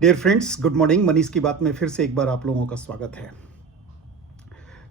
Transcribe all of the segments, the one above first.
Dear friends, good morning. Manish की बात में फिर से एक बार आप लोगों का स्वागत है।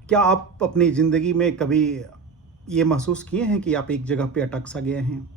क्या आप अपनी ज़िंदगी में कभी ये महसूस किए हैं कि आप एक जगह पे अटक सा गए हैं?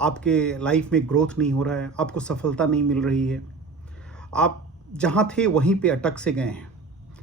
आपके लाइफ में ग्रोथ नहीं हो रहा है, आपको सफलता नहीं मिल रही है, आप जहाँ थे वहीं पे अटक से गए हैं।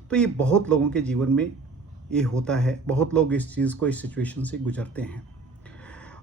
तो ये बहुत लोगों के जीवन में ये होता है, बहुत लोग इस चीज़ को, इस सिचुएशन से गुजरते हैं।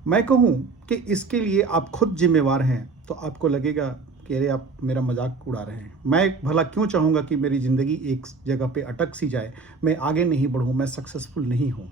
मैं कहूँ कि इसके लिए आप खुद ज़िम्मेवार हैं, तो आपको लगेगा कि अरे आप मेरा मज़ाक उड़ा रहे हैं। मैं भला क्यों चाहूँगा कि मेरी ज़िंदगी एक जगह पे अटक सी जाए, मैं आगे नहीं बढ़ूँ, मैं सक्सेसफुल नहीं हूँ।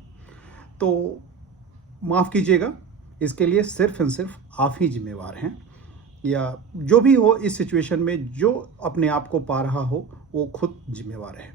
तो माफ़ कीजिएगा, इसके लिए सिर्फ़ एंड सिर्फ़ आप ही ज़िम्मेवार हैं, या जो भी हो इस सिचुएशन में जो अपने आप को पा रहा हो, वो खुद ज़िम्मेवार है।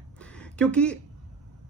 क्योंकि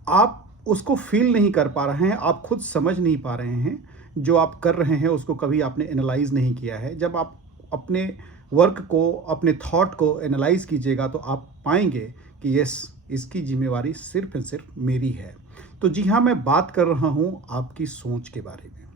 आप उसको फ़ील नहीं कर पा रहे हैं, आप खुद समझ नहीं पा रहे हैं, जो आप कर रहे हैं उसको कभी आपने एनालाइज़ नहीं किया है। जब आप अपने वर्क को, अपने थॉट को एनालाइज़ कीजिएगा तो आप पाएँगे कि यस, इसकी ज़िम्मेवारी सिर्फ़ एंड सिर्फ़ मेरी है। तो जी हाँ, मैं बात कर रहा हूँ आपकी सोच के बारे में।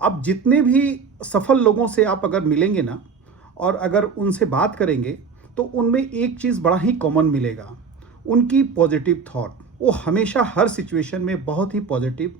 अब जितने भी सफल लोगों से आप अगर मिलेंगे ना, और अगर उनसे बात करेंगे, तो उनमें एक चीज़ बड़ा ही कॉमन मिलेगा, उनकी पॉजिटिव थॉट। वो हमेशा हर सिचुएशन में बहुत ही पॉजिटिव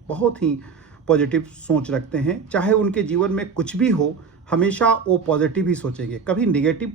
सोच रखते हैं। चाहे उनके जीवन में कुछ भी हो, हमेशा वो पॉजिटिव ही सोचेंगे, कभी नेगेटिव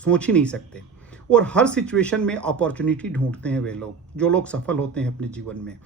सोच ही नहीं सकते। और हर सिचुएशन में अपॉर्चुनिटी ढूंढते हैं वे लोग, जो लोग सफल होते हैं अपने जीवन में।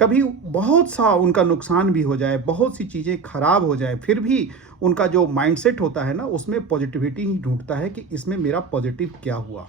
कभी बहुत सा उनका नुकसान भी हो जाए, बहुत सी चीज़ें खराब हो जाए, फिर भी उनका जो माइंडसेट होता है ना, उसमें पॉजिटिविटी ही ढूंढता है कि इसमें मेरा पॉजिटिव क्या हुआ।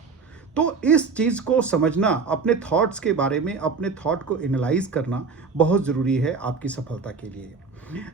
तो इस चीज़ को समझना, अपने थॉट्स के बारे में, अपने थॉट को एनालाइज करना बहुत ज़रूरी है आपकी सफलता के लिए।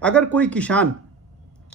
अगर कोई किसान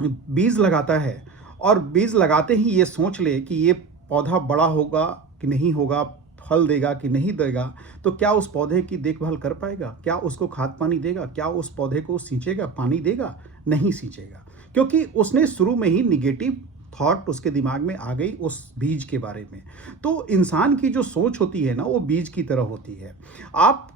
बीज लगाता है और बीज लगाते ही ये सोच ले कि ये पौधा बड़ा होगा कि नहीं होगा, फल देगा कि नहीं देगा, तो क्या उस पौधे की देखभाल कर पाएगा? क्या उसको खाद पानी देगा? क्या उस पौधे को सींचेगा, पानी देगा? नहीं सींचेगा, क्योंकि उसने शुरू में ही निगेटिव थॉट उसके दिमाग में आ गई उस बीज के बारे में। तो इंसान की जो सोच होती है ना, वो बीज की तरह होती है। आप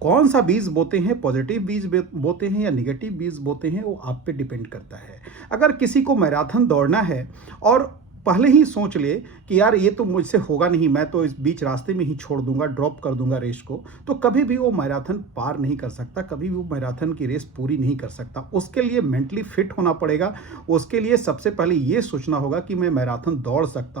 कौन सा बीज बोते हैं, पॉजिटिव बीज बोते हैं या निगेटिव बीज बोते हैं, वो आप पे डिपेंड करता है। अगर किसी को मैराथन दौड़ना है और पहले ही सोच ले कि यार ये तो मुझसे होगा नहीं, मैं तो इस बीच रास्ते में ही छोड़ दूंगा, ड्रॉप कर दूंगा रेस को, तो कभी भी वो मैराथन पार नहीं कर सकता, कभी भी वो मैराथन की रेस पूरी नहीं कर सकता। उसके लिए मेंटली फिट होना पड़ेगा। उसके लिए सबसे पहले ये सोचना होगा कि मैं मैराथन दौड़ सकता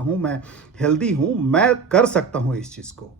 हूँ, मैं हेल्दी हूँ, मैं कर सकता हूँ इस चीज़ को।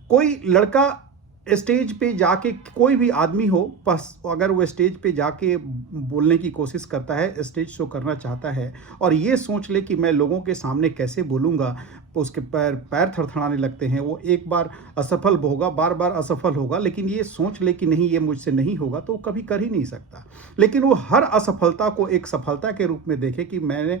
कोई लड़का स्टेज पे जाके, कोई भी आदमी हो, बस अगर वो स्टेज पे जाके बोलने की कोशिश करता है, स्टेज शो करना चाहता है, और ये सोच ले कि मैं लोगों के सामने कैसे बोलूँगा, तो उसके पैर पैर थरथराने लगते हैं। वो एक बार असफल होगा, बार बार असफल होगा, लेकिन ये सोच ले कि नहीं, ये मुझसे नहीं होगा, तो वो कभी कर ही नहीं सकता। लेकिन वो हर असफलता को एक सफलता के रूप में देखे कि मैंने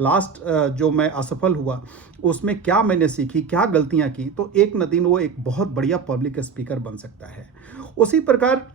लास्ट जो मैं असफल हुआ, उसमें क्या मैंने सीखी, क्या गलतियां की, तो एक न दिन वो एक बहुत बढ़िया पब्लिक स्पीकर बन सकता है। उसी प्रकार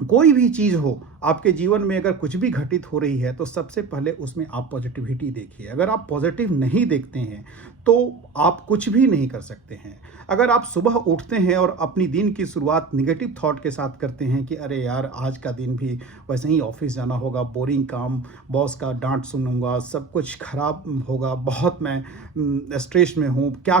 कोई भी चीज़ हो आपके जीवन में, अगर कुछ भी घटित हो रही है, तो सबसे पहले उसमें आप पॉजिटिविटी देखिए। अगर आप पॉजिटिव नहीं देखते हैं तो आप कुछ भी नहीं कर सकते हैं। अगर आप सुबह उठते हैं और अपनी दिन की शुरुआत नेगेटिव थॉट के साथ करते हैं कि अरे यार, आज का दिन भी वैसे ही ऑफिस जाना होगा, बोरिंग काम, बॉस का डांट सुनूंगा, सब कुछ खराब होगा, बहुत मैं स्ट्रेस में हूँ, क्या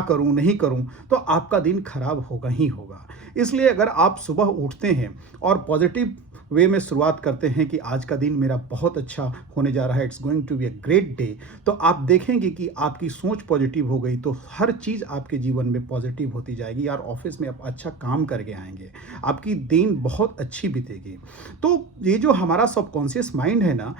करूँ नहीं करूँ, तो आपका दिन खराब होगा ही होगा। इसलिए अगर आप सुबह उठते हैं और पॉजिटिव वे में शुरुआत करते हैं कि आज का दिन मेरा बहुत अच्छा होने जा रहा है, it's going to be a great day, तो आप देखेंगे कि आपकी सोच पॉजिटिव हो गई, तो हर चीज़ आपके जीवन में पॉजिटिव होती जाएगी। यार, ऑफिस में आप अच्छा काम करके आएंगे, आपकी दिन बहुत अच्छी बीतेगी। तो ये जो हमारा सबकॉन्शियस माइंड है ना,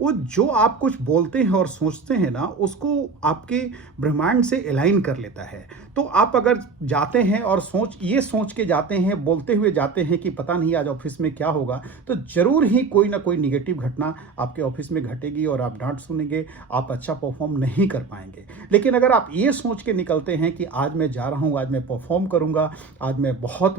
वो जो आप कुछ बोलते हैं और सोचते हैं ना, उसको आपके ब्रह्मांड से अलाइन कर लेता है। तो आप अगर जाते हैं और ये सोच के जाते हैं, बोलते हुए जाते हैं कि पता नहीं आज ऑफिस में क्या होगा, तो जरूर ही कोई ना कोई निगेटिव घटना आपके ऑफिस में घटेगी और आप डांट सुनेंगे, आप अच्छा परफॉर्म नहीं कर पाएंगे। लेकिन अगर आप ये सोच के निकलते हैं कि आज मैं जा रहा हूँ, आज मैं परफॉर्म करूँगा, आज मैं बहुत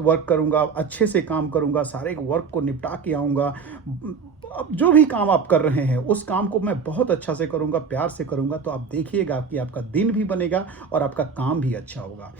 वर्क करूँगा, अच्छे से काम करूँगा, सारे वर्क को निपटा के आऊँगा, अब जो भी काम आप कर रहे हैं उस काम को मैं बहुत अच्छा से करूँगा, प्यार से करूँगा, तो आप देखिएगा कि आपका दिन भी बनेगा और आपका काम भी अच्छा होगा।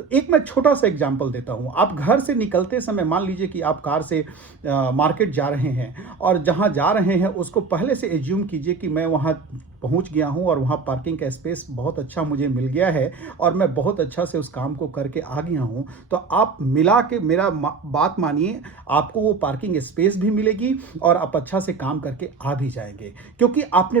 एक मैं छोटा सा एग्जांपल देता हूँ। आप घर से निकलते समय, मान लीजिए कि आप कार से मार्केट जा रहे हैं, और जहाँ जा रहे हैं उसको पहले से एज्यूम कीजिए कि मैं वहाँ पहुंच गया हूं और वहां पार्किंग का स्पेस बहुत अच्छा मुझे मिल गया है और मैं बहुत अच्छा से उस काम को करके आ गया हूं, तो आप मिला के मेरा बात मानिए, आपको वो पार्किंग स्पेस भी मिलेगी और आप अच्छा से काम करके आ भी जाएंगे, क्योंकि आपने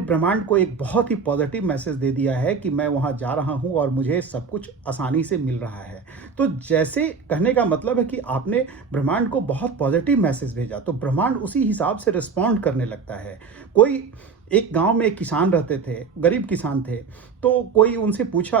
ब्रह्मांड को एक बहुत ही पॉजिटिव मैसेज दे दिया है कि मैं वहां जा रहा हूं और मुझे सब कुछ आसानी से मिल रहा है। तो जैसे कहने का मतलब है कि आपने ब्रह्मांड को बहुत पॉजिटिव मैसेज भेजा, तो ब्रह्मांड उसी हिसाब से रिस्पॉन्ड करने लगता है। कोई एक गांव में एक किसान रहते थे, गरीब किसान थे, तो कोई उनसे पूछा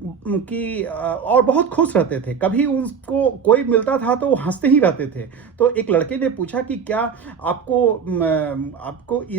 कि और बहुत खुश रहते थे, कभी उनको कोई मिलता था तो वो हंसते ही रहते थे। तो एक लड़के ने पूछा कि क्या आपको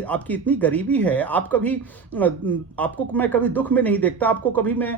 आपकी इतनी गरीबी है, आप कभी आपको मैं कभी दुख में नहीं देखता, आपको कभी मैं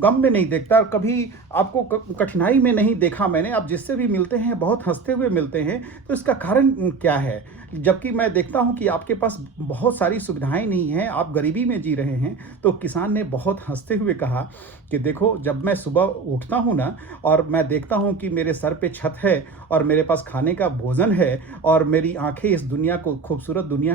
गम में नहीं देखता, कभी आपको कठिनाई में नहीं देखा मैंने, आप जिससे भी मिलते हैं बहुत हंसते हुए मिलते हैं, तो इसका कारण क्या है? जबकि मैं देखता हूं कि आपके पास बहुत सारी सुविधाएं नहीं हैं, आप गरीबी में जी रहे हैं। तो किसान ने बहुत हंसते हुए कहा कि देखो, जब मैं सुबह उठता हूं ना और मैं देखता हूं कि मेरे सर पे छत है और मेरे पास खाने का भोजन है और मेरी आंखें इस दुनिया को, खूबसूरत दुनिया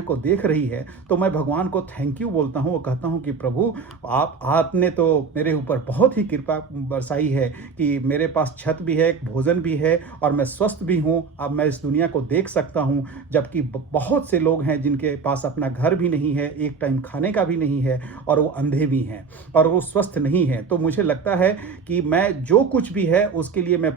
को देख रही है, तो मैं भगवान को थैंक यू बोलता हूं और कहता हूं कि प्रभु, आपने तो मेरे ऊपर बहुत ही कृपा बरसाई है कि मेरे पास छत भी है, भोजन भी है और मैं स्वस्थ भी हूं। अब मैं इस दुनिया को देख सकता हूं, जबकि बहुत से लोग हैं जिनके पास अपना घर भी नहीं है, एक टाइम खाने का भी नहीं है और वो अंधे भी हैं और वो स्वस्थ नहीं है। तो मुझे लगता है कि मैं जो कुछ भी है उसके लिए मैं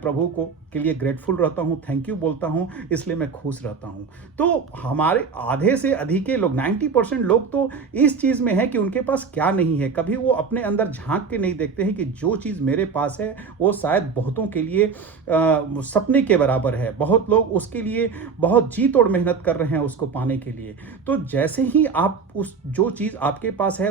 प्रभु को के लिए ग्रेटफुल रहता हूं, थैंक यू बोलता हूं, इसलिए मैं खुश रहता हूं। तो हमारे आधे से अधिक के लोग, 90% लोग तो इस चीज में है कि उनके पास क्या नहीं है, कभी वो अपने अंदर झांक के नहीं देखते हैं कि जो चीज मेरे पास है वो शायद बहुतों के लिए सपने के बराबर है। बहुत लोग उसके लिए बहुत जी तोड़ मेहनत कर रहे हैं उसको पाने के लिए। तो जैसे ही आप उस जो चीज आपके पास है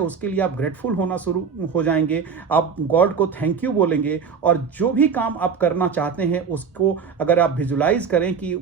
उसके लिए आप ग्रेटफुल होना शुरू हो जाएंगे, आप गॉड को थैंक यू बोलेंगे और जो भी काम आप करना चाहते हैं उसको अगर आप विजुलाइज करें कि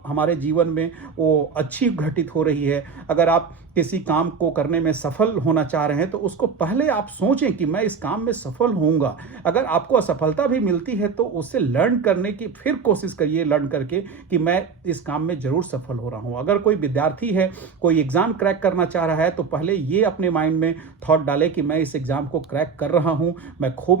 हमारे जीवन में वो अच्छी घटित हो रही है, अगर आप किसी काम को करने में सफल होना चाह रहे हैं तो उसको पहले आप सोचें कि मैं इस काम में सफल होऊंगा। अगर आपको असफलता भी मिलती है तो उससे लर्न करने की फिर कोशिश करिए, लर्न करके कि मैं इस काम में जरूर सफल हो रहा हूं। अगर कोई विद्यार्थी है, कोई एग्जाम क्रैक करना चाह रहा है, तो पहले ये अपने माइंड में थॉट डाले कि मैं इस एग्जाम को क्रैक कर रहा हूं, मैं खूब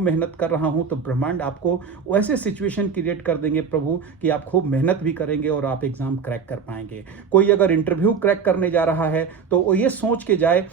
मेहनत कर रहा हूं। तो ब्रह्मांड आपको वैसे सिचुएशन क्रिएट कर देंगे प्रभु कि आप खूब मेहनत भी करेंगे और आप एग्जाम क्रैक कर पाएंगे। कोई अगर इंटरव्यू क्रैक करने जा रहा है तो वो ये सोच के जाए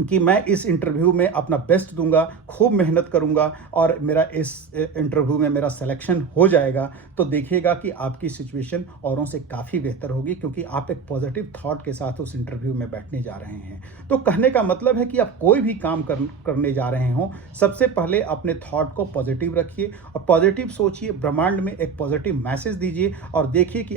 कि मैं इस इंटरव्यू में अपना बेस्ट दूंगा, खूब मेहनत करूंगा और मेरा इस इंटरव्यू में मेरा सिलेक्शन हो जाएगा। तो देखिएगा कि आपकी सिचुएशन औरों से काफ़ी बेहतर होगी, क्योंकि आप एक पॉजिटिव थॉट के साथ उस इंटरव्यू में बैठने जा रहे हैं। तो कहने का मतलब है कि आप कोई भी काम करने जा रहे हो, सबसे पहले अपने थॉट को पॉजिटिव रखिए और पॉजिटिव सोचिए, ब्रह्मांड में एक पॉजिटिव मैसेज दीजिए और देखिए कि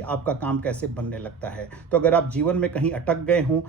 आपका काम कैसे बनने लगता है। तो अगर आप जीवन में कहीं अटक गए हों,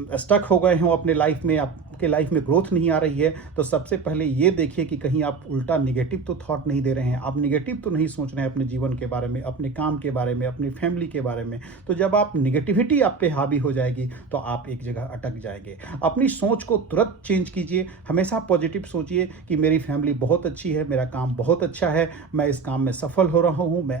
स्टक हो गए हों अपने लाइफ में, आपके लाइफ में ग्रोथ नहीं आ रही है, तो सबसे पहले ये देखिए कि कहीं आप उल्टा निगेटिव तो थॉट नहीं दे रहे हैं, आप निगेटिव तो नहीं सोच रहे हैं अपने जीवन के बारे में, अपने काम के बारे में, अपनी फैमिली के बारे में। तो जब आप निगेटिविटी आप पे हावी हो जाएगी तो आप एक जगह अटक जाएंगे। अपनी सोच को तुरंत चेंज कीजिए, हमेशा पॉजिटिव सोचिए कि मेरी फैमिली बहुत अच्छी है, मेरा काम बहुत अच्छा है, मैं इस काम में सफल हो रहा हूँ, मैं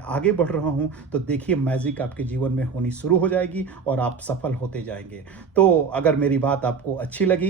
आगे बढ़ रहा हूँ। तो देखिए मैजिक आपके जीवन में होनी शुरू हो जाएगी और आप सफल होते जाएंगे। तो अगर मेरी बात आपको अच्छी लगी,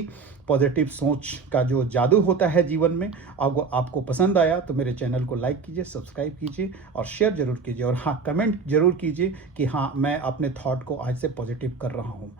पॉजिटिव सोच का जो जादू होता है जीवन में, आपको पसंद आया तो मेरे चैनल को लाइक कीजिए, सब्सक्राइब कीजिए और शेयर जरूर कीजिए और हाँ, कमेंट जरूर कीजिए कि हाँ, मैं अपने थॉट को आज से पॉजिटिव कर रहा हूँ।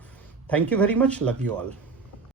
Thank you very much, love you all.